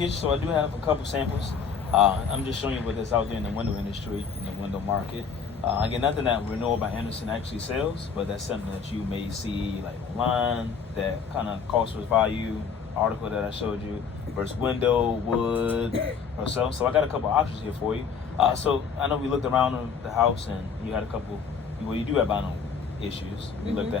kitchen, so I do have a couple samples. I'm just showing you what is out there in the window industry, in the window market. Again, nothing that Renewal by Anderson actually sells, but that's something that you may see like online, that kind of cost versus value article that I showed you versus window, wood, or so. So I got a couple options here for you. So I know we looked around the house and you had a couple, well, you do have vinyl issues. We looked at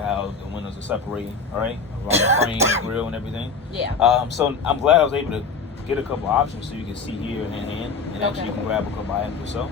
how the windows are separating, all right, around the frame, the grill, and everything. Yeah. So I'm glad I was able to get a couple options so you can see here in hand, and actually you can grab a couple items or so.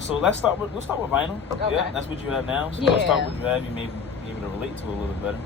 So we'll start with vinyl. Okay. Yeah, that's what you have now. So Yeah. let's start with what you have. You may be able to relate to it a little bit better.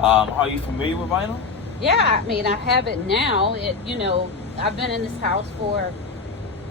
Are you familiar with vinyl? Yeah, I mean, I have it now. I've been in this house for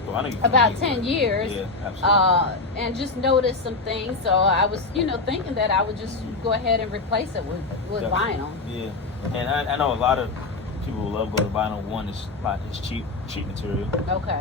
Well, I know you're about familiar 10 with it. years. Yeah, absolutely. And just noticed some things. So I was, thinking that I would just go ahead and replace it with vinyl. Yeah, and I know a lot of people love go to vinyl. One is cheap material. Okay.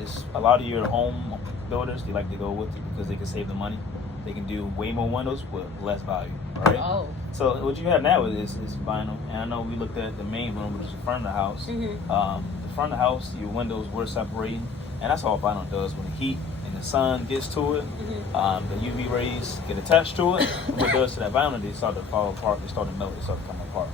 It's a lot of your home builders, they like to go with it because they can save the money. They can do way more windows with less value, right? Oh. So what you have now is vinyl, and I know we looked at the main room, which is the front of the house. The front of the house, your windows were separating, and that's all vinyl does. When the heat and the sun gets to it, the UV rays get attached to it. And what it does to that vinyl, they start to fall apart, they start to melt, they start to come apart,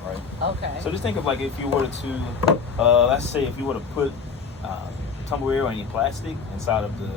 right? Okay. So just think of like if you were to, let's say if you were to put Tupperware or any plastic inside of your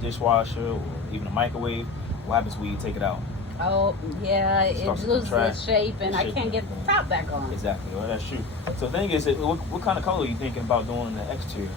dishwasher or even a microwave, what happens when you take it out? Oh, yeah, it starts to loses contract. its shape, and I can't get the top back on. Exactly, well, that's true. So the thing is, what kind of color are you thinking about doing in the exterior?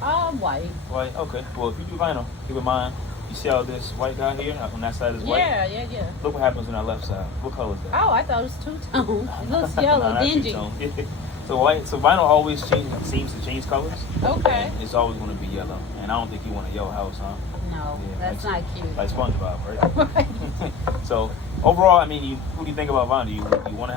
White. White, okay. Well, if you do vinyl, keep in mind, you see how this white guy here, on that side is white? Yeah. Look what happens on that left side. What color is that? Oh, I thought it was two-tone. It looks yellow, No, not dingy. two-tone. So vinyl always seems to change colors. Okay. And it's always going to be yellow. And I don't think you want a yellow house, huh? No, Yeah, that's not cute. Like SpongeBob, right? So overall, I mean, what do you think about vinyl? Do you want to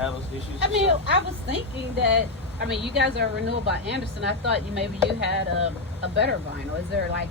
have those issues? I mean, I was thinking that, you guys are Renewal by Anderson. I thought maybe you had a better vinyl. Is there like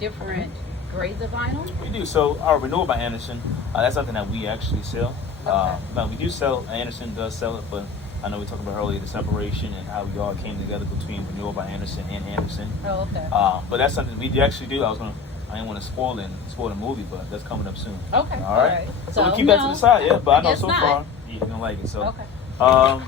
different grades of vinyl? We do. So our Renewal by Anderson, that's something that we actually sell. Okay. But we do sell, Anderson does sell it, but I know we talked about earlier the separation and how we all came together between Renewal by Anderson and Anderson. Oh, okay. But that's something we do actually do. I didn't want to spoil the movie, but that's coming up soon. Okay. All right. So we'll keep no, that to the side, yeah. But I know guess so not. far you don't like it. So Okay.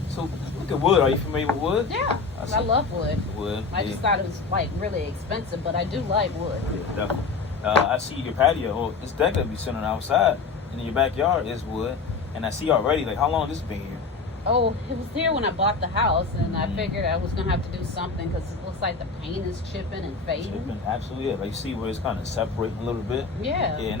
So look at wood. Are you familiar with wood? Yeah, I love wood. Wood. I just thought it was like really expensive, but I do like wood. Yeah, definitely. I see your patio. Oh, it's deck that be sitting outside, and in your backyard is wood. And I see already, like, how long has this been here? Oh, it was here when I bought the house, and I figured I was gonna have to do something because it looks like the paint is chipping and fading. Chipping, absolutely. Yeah. Like you see where it's kind of separating a little bit. Yeah. Yeah, and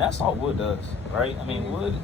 that's all wood does, right? I mean, wood,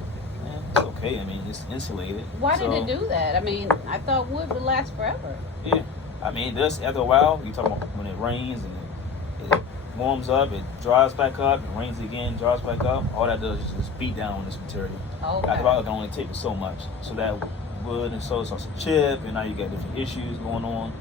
man, it's okay. I mean, it's insulated. Why did it do that? I thought wood would last forever. Yeah. I mean, it does after a while. You talking about when it rains and it warms up, it dries back up, it rains again, dries back up. All that does is just beat down on this material. Okay. After a while, it can only take so much. So that wood and so starts to chip, and now you got different issues going on.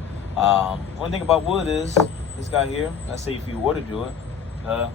One thing about wood is this guy here. Let's say if you were to do it, I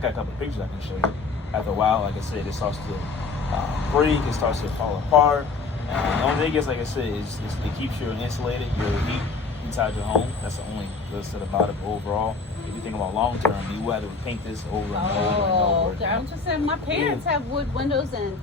got a couple of pictures I can show you. After a while, like I said, it starts to break, it starts to fall apart. The only thing is, like I said, is it keeps you insulated, your heat inside your home. That's the only good stuff about it. But overall, if you think about long term, you will have to repaint this over and over and over. I'm just saying, my parents have wood windows and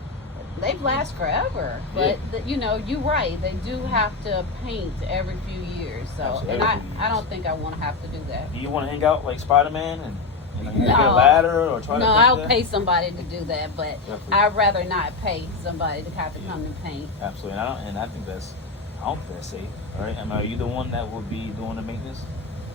they last forever. But you're right. They do have to paint every few years. So, Absolutely. I don't think I want to have to do that. Do you want to hang out like Spider-Man and No. get a ladder or try to? No, paint I'll that? pay somebody to do that, but Definitely. I'd rather not pay somebody to have to come and paint. Absolutely, and I think I don't think that's safe. All right, are you the one that would be doing the maintenance?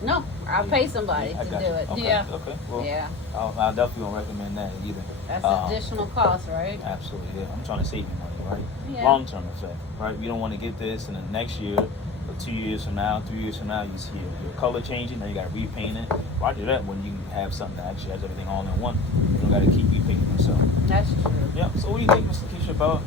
No, I'll pay somebody I to got do you. it. Okay, Yeah. Okay. Well, Yeah. I definitely won't recommend that either. That's additional cost, right? Absolutely, yeah. I'm trying to save you money, right? Yeah. Long-term effect, right? We don't want to get this in the next year, or 2 years from now, 3 years from now, you see your color changing, now you got to repaint it. Why do that when you can have something that actually has everything all in one? You don't got to keep repainting yourself. That's true. Yeah. So what do you think, Mr. Keisha, about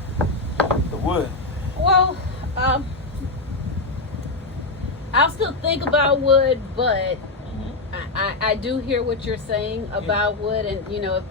the wood? Well, I'll still think about wood, but I do hear what you're saying about wood, and if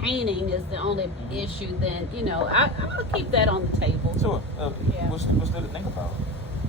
painting is the only issue, then I'll keep that on the table. Sure. Yeah. What's there to think about?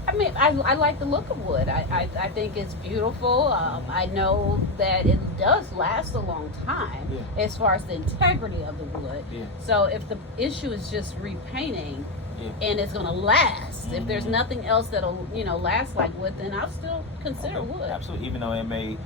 I mean, I like the look of wood. I think it's beautiful. I know that it does last a long time Yeah. as far as the integrity of the wood. Yeah. So if the issue is just repainting Yeah. and it's going to last, if there's nothing else that'll, last like wood, then I'll still consider wood. Absolutely. Even though it may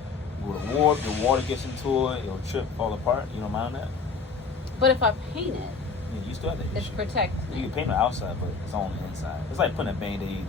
warp, the water gets into it, it'll trip, fall apart. You don't mind that? But if I paint it, Yeah, you still have that it's issue. protected. You can paint it outside, but it's on the inside. It's like putting a Band-Aid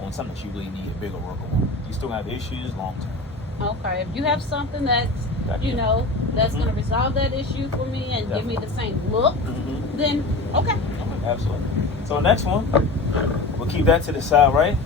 on something that you really need a bigger work on. You still have issues long term. Okay, if you have something that's Gotcha. that's going to resolve that issue for me and give me the same look, then okay. Absolutely. So next one, we'll keep that to the side, right?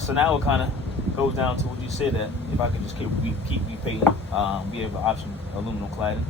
So now it kind of goes down to what you said, that if I could just keep repainting, we have an option, aluminum cladding.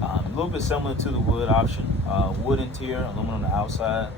A little bit similar to the wood option. Wood interior, aluminum on the outside.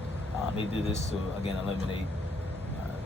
They did this to, again, eliminate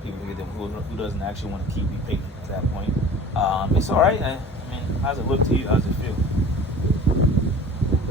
people who doesn't actually want to keep repainting at that point. It's all right. I mean, how's it look to you? How's it feel?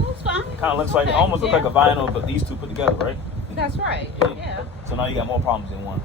It's fine. It kind of looks like, it almost looks like a vinyl, but these two put together, right? That's right. Yeah. So now you got more problems than one.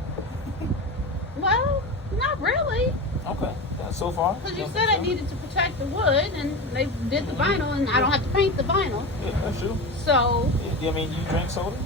Well, not really. Okay. Yeah, so far. Because you said I needed to protect the wood, and they did the vinyl, and I don't have to paint the vinyl. Yeah, that's true. So. Yeah, I mean, you drink soda?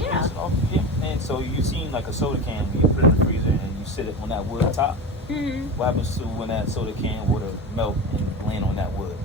Yeah. Yeah. And so you've seen like a soda can when you put it in the freezer and you sit it on that wood top. Mm-hmm. What happens to when that soda can would melt and land on that wood?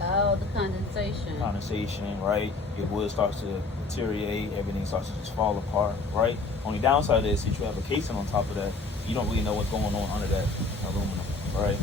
Oh, the condensation. Condensation, right? Your wood starts to deteriorate. Everything starts to just fall apart, right? Only downside is if you have a casing on top of that, you don't really know what's going on under that aluminum, right?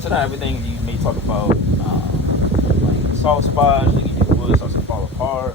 So now everything you may talk about, like soft spots, like your wood starts to fall apart,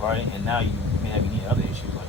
right? And now you may have any other issues like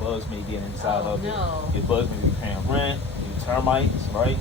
bugs may get inside of it. Your bugs may be paying rent. Your termites, right?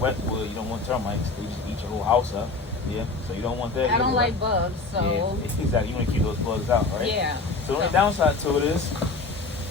Wet wood, you don't want termites. They just eat your whole house up. Yeah, so you don't want that. I don't like bugs, so. Yeah, exactly. You want to keep those bugs out, right? Yeah. So the only downside to it is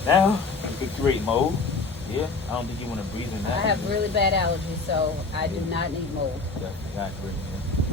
now you could create mold. Yeah, I don't think you want to breathe in that. I have really bad allergies, so I do not need mold. Definitely, I agree.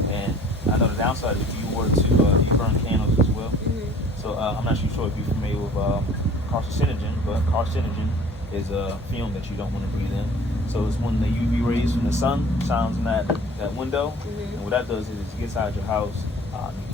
Yeah. And I know the downside is if you were to you burn candles as well. Mm-hmm. So I'm not sure if you're familiar with carcinogen, but carcinogen is a film that you don't want to breathe in. So it's when the UV rays from the sun shines in that window, and what that does is it gets out of your house.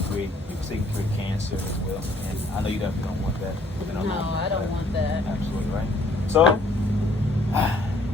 People say you can create cancer as well. And I know you definitely don't want that. No, I don't want that. Absolutely, right? So,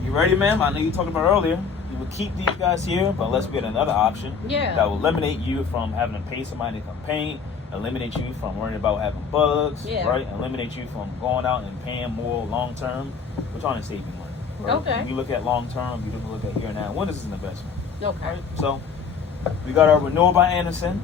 you ready, ma'am? I know you talked about earlier. You would keep these guys here, but let's get another option that will eliminate you from having to pay somebody to come paint, eliminate you from worrying about having bugs, right? Eliminate you from going out and paying more long term. We're trying to save you money. Right? Okay. When you look at long term, you don't look at here and now. When is this an investment? Okay. Right? So, we got our Renewal by Anderson.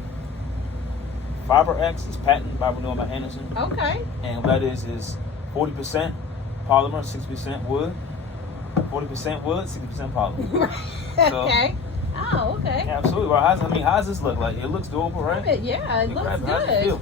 Fiber X is patented by Renewal by Anderson. Okay. And what that is 40% polymer, 60% wood. 40% wood, 60% polymer. Okay. Oh, okay. Absolutely. Well, how's this look like? It looks doable, right? Yeah, it looks good. How's it feel?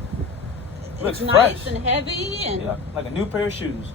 It looks nice fresh. and heavy, and like a new pair of shoes.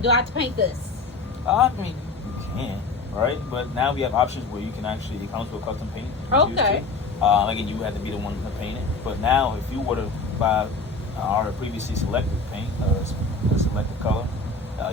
do I have to paint this? I mean, you can, right? But now we have options where you can actually, it comes with custom paint. Okay. Again, you had to be the one to paint it. But now, if you were to buy our previously selected paint, a selected color,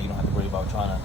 you don't have to worry about trying to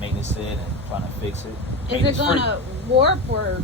maintenance it and trying to fix it. Is it going to warp, or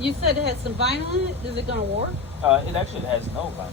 you said it had some vinyl in it? Is it going to warp? It actually has no vinyl.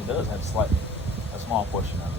It does have a small portion of it.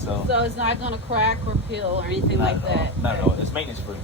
So it's not going to crack or peel or anything like that? Not at all. It's maintenance free.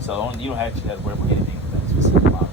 So you don't actually have to worry about anything for that specific model.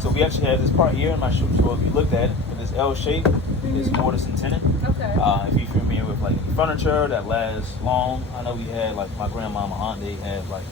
So we actually have this part here in my shoe store. If you looked at it, with this L shape, it's mortise and tenon. Okay. If you're familiar with like furniture that lasts long, I know we had like my grandma, my aunt, they had like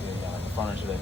the furniture that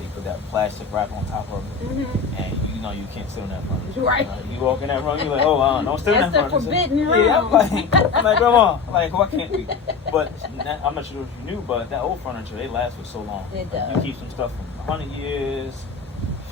they put that plastic wrap on top of it, and you know you can't sit on that furniture. Right. You walk in that room, you're like, oh, don't sit on that That's furniture. the forbidden room. Yeah, I'm like, grandma, like, why can't we? But I'm not sure if you knew, but that old furniture, they last for so long. It does. You keep some stuff from 100 years,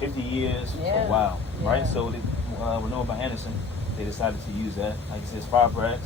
50 years, for a while, right? So Renewal by Anderson, they decided to use that. Like it says, Firex,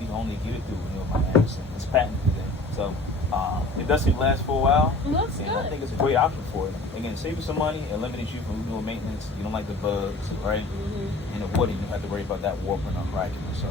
we only get it through Renewal by Anderson. It's patented there. So it does last for a while. Looks good. I think it's a great option for it. Again, save you some money, eliminates you from doing maintenance. You don't like the bugs, right? And the wood, you don't have to worry about that warping or cracking. So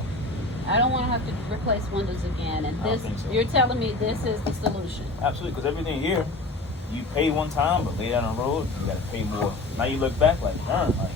I don't want to have to replace windows again. And I don't this, think so. you're telling me this is the solution. Absolutely, because everything here, you pay one time, but later down the road, you got to pay more. Now you look back like, darn, like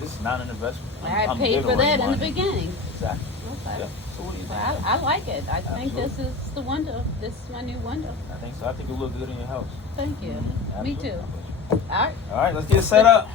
this is not an investment. I paid giving for away that in the money. beginning. Exactly. Okay. Yeah. So what do you think? Well, I like it. I think Absolutely. this is the window. This is my new window. I think so. I think it'll look good in your house. Thank you. Me Absolutely. too. All right. All right, let's get it set up.